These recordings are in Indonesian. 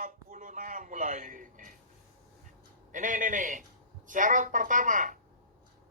46 mulai. Ini nih. Syarat pertama.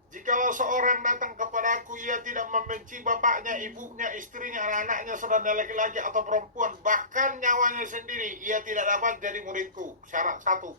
Jikalau seorang datang kepadaku, ia tidak membenci bapaknya, ibunya, istrinya, anak-anaknya, saudara laki-laki atau perempuan, bahkan nyawanya sendiri, ia tidak dapat jadi muridku. Syarat satu.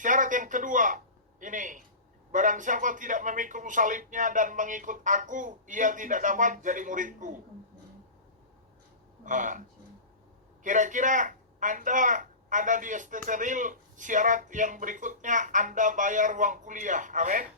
Syarat yang kedua, ini. Barang siapa tidak memikul salibnya dan mengikut aku, ia tidak dapat jadi muridku. Nah, kira-kira Anda ada di steril, syarat yang berikutnya Anda bayar uang kuliah. Amin.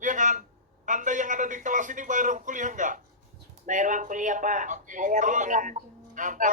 Iya kan? Anda yang ada di kelas ini bayar uang kuliah enggak? Bayar uang kuliah, Pak. Oke. Bayar Kalau uang.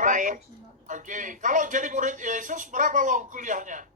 bayar. Oke. Kalau jadi murid Yesus berapa uang kuliahnya?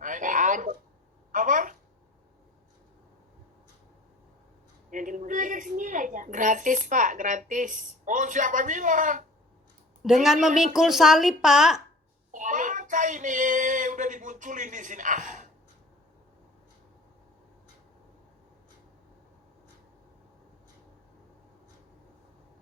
Nah, ini Ada. apa? Jadi murid sendiri aja. Gratis, Pak, gratis. Oh, siapa bilang? Dengan memikul salib, Pak. Baca ini udah dimunculin di sini.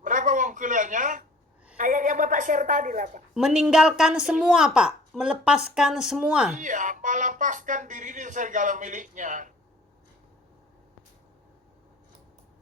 Berapa uang kuliahnya? Ayat yang Bapak share tadi lah, Pak. Meninggalkan semua, Pak. Melepaskan semua. Iya, melepaskan diri dari segala miliknya.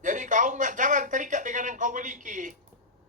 Jadi kau jangan terikat dengan yang kau miliki.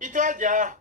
Itu aja.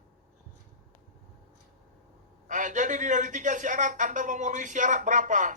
Nah, jadi dari 3 syarat, Anda memenuhi syarat berapa?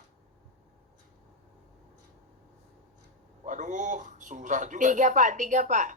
Waduh, susah juga. 3, Pak, 3, Pak.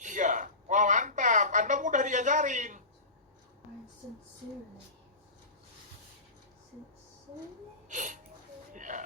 3. Wah, mantap. Anda mudah diajarin. Ya.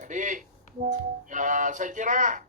Jadi, ya saya kira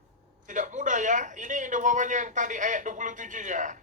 tidak mudah ya. Ini udah bawahnya yang tadi ayat 27-nya.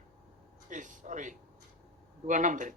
Sorry. 26 tadi.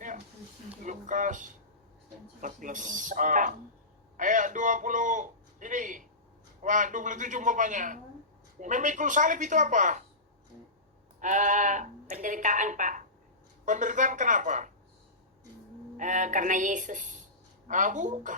Ya, Lukas 14. ayat 20 ini. Wah, 27 bapaknya. Memikul salib itu apa? Penderitaan, Pak. Penderitaan kenapa? Karena Yesus. Bukan.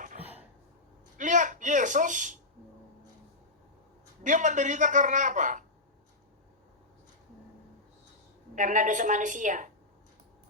Lihat, Yesus dia menderita karena apa? Karena dosa manusia.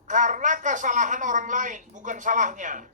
Karena kesalahan orang lain, bukan salahnya.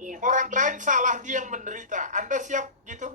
Iya. Orang lain salah, dia yang menderita. Anda siap gitu?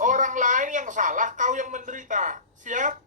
Orang lain yang salah, kau yang menderita. Siap?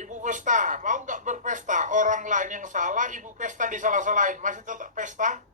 Ibu pesta, mau nggak berpesta? Orang lain yang salah, ibu pesta disalah-salahin. Masih tetap pesta?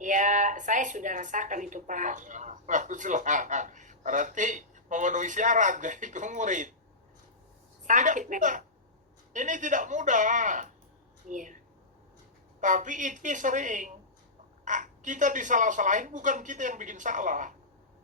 Ya, saya sudah rasakan itu, Pak. Baguslah. Berarti memenuhi syarat jadi murid. Sakit Tidak memang. mudah. Ini tidak mudah. Iya. Tapi itu sering. Kita disalah-salahin, bukan kita yang bikin salah.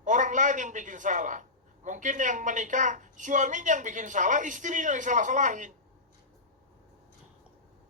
Orang lain yang bikin salah. Mungkin yang menikah, suaminya yang bikin salah, istrinya yang salah-salahin.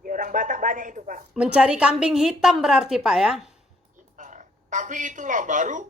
Di orang Batak banyak itu, Pak. Mencari kambing hitam berarti, Pak ya. Nah, tapi itulah baru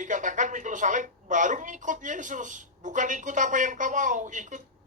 dikatakan mikul salib, baru ngikut Yesus. Bukan ikut apa yang kau mau,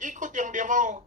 ikut yang dia mau.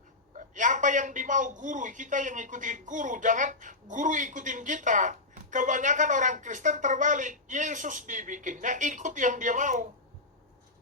Ya, apa yang dimau guru, kita yang ikutin guru, jangan guru ikutin kita. Kebanyakan orang Kristen terbalik, Yesus dibikinnya ikut yang dia mau.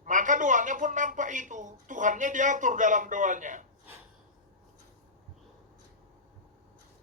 Maka doanya pun nampak itu, Tuhannya diatur dalam doanya.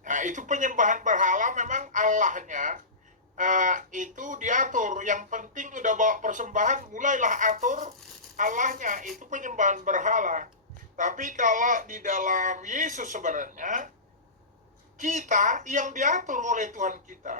Nah, itu penyembahan berhala memang Allahnya itu diatur. Yang penting udah bawa persembahan, mulailah atur Allahnya, itu penyembahan berhala. Tapi kalau di dalam Yesus sebenarnya kita yang diatur oleh Tuhan kita.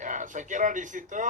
Ya, saya kira di situ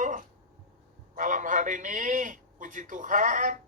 malam hari ini, puji Tuhan.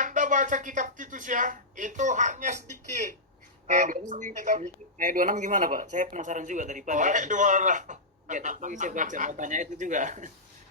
Anda baca kitab Titus ya, itu haknya sedikit. Ayat 26 gimana, Pak? Saya penasaran juga tadi pagi. Ayat 26. Ya, tadi saya baca, mau tanya itu juga.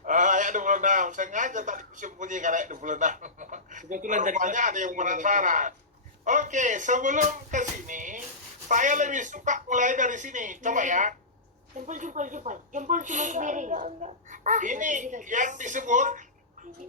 Ayat 26. Sengaja tadi kusembunyikan ayat 26. Kebetulan tadi Rupanya ada yang penasaran. Oke, sebelum ke sini, saya lebih suka mulai dari sini. Coba ya. Jempol cuma sendiri. Ini yang disebut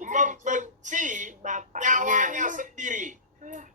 membenci nyawanya sendiri.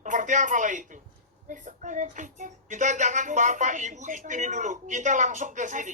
Seperti apalah itu? besok ada teacher. Kita jangan bapak, ibu, istri dulu. Kita langsung ke sini.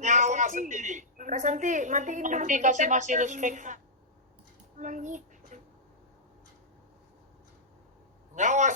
Nyawa sendiri. Kak Santi, matiin dulu. Nanti kasih masih respect.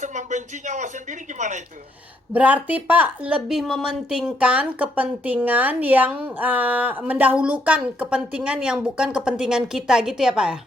Membenci nyawa sendiri gimana itu? Berarti Pak lebih mementingkan kepentingan yang mendahulukan kepentingan yang bukan kepentingan kita gitu ya Pak ya?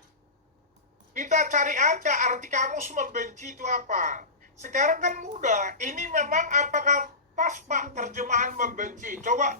Kita cari aja arti kamus membenci itu apa. Sekarang kan mudah. Ini memang apakah pas Pak terjemahan membenci? Coba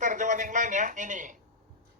terjemahan yang lain ya. Ini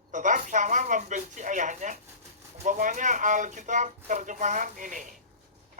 tetap sama membenci ayahnya. Umpamanya Alkitab terjemahan ini.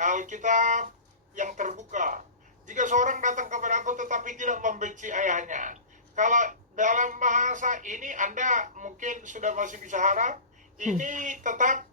Alkitab yang terbuka. Jika seorang datang kepada aku tetapi tidak membenci ayahnya. Kalau dalam bahasa ini Anda mungkin sudah masih bisa harap. Ini tetap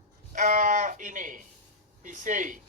ini pisei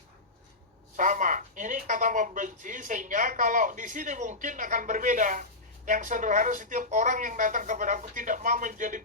sama. Ini kata membenci sehingga kalau di sini mungkin akan berbeda. Yang sederhana setiap orang yang datang kepada aku tidak mau menjadi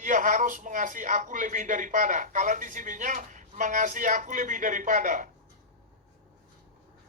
ia harus mengasihi aku lebih daripada. Kalau di sininya mengasihi aku lebih daripada.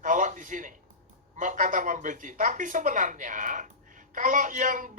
Kalau di sini kata membenci. Tapi sebenarnya kalau yang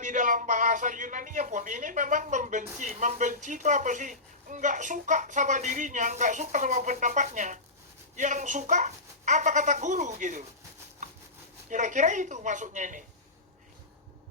di dalam bahasa Yunani-nya pun ini memang membenci. Membenci itu apa sih? Enggak suka sama dirinya, enggak suka sama pendapatnya. Yang suka apa kata guru gitu. Kira-kira itu maksudnya ini.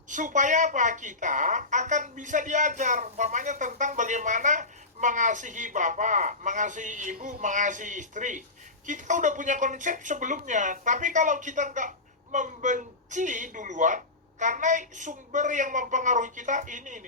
Supaya apa? Kita akan bisa diajar umpamanya tentang bagaimana mengasihi bapak, mengasihi ibu, mengasihi istri. Kita udah punya konsep sebelumnya. Tapi kalau kita nggak membenci duluan, karena sumber yang mempengaruhi kita ini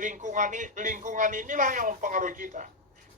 lingkungan inilah yang mempengaruhi kita.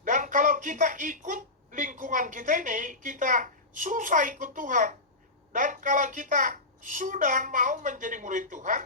Dan kalau kita ikut lingkungan kita ini, kita susah ikut Tuhan. Dan kalau kita sudah mau menjadi murid Tuhan,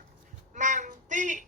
nanti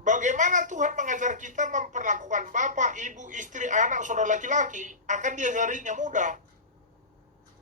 bagaimana Tuhan mengajar kita memperlakukan bapak, ibu, istri, anak, saudara laki-laki, akan diajarinya mudah.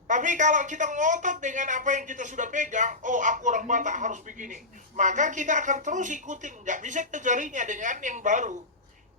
Tapi kalau kita ngotot dengan apa yang kita sudah pegang, oh aku orang Batak harus begini, maka kita akan terus ikutin, nggak bisa kejarinya dengan yang baru.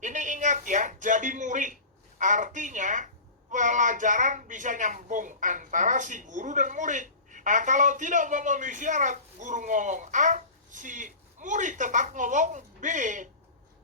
Ini ingat ya, jadi murid, artinya pelajaran bisa nyambung antara si guru dan murid. Nah, kalau tidak memenuhi syarat, guru ngomong A, si murid tetap ngomong B,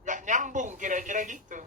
nggak nyambung kira-kira gitu.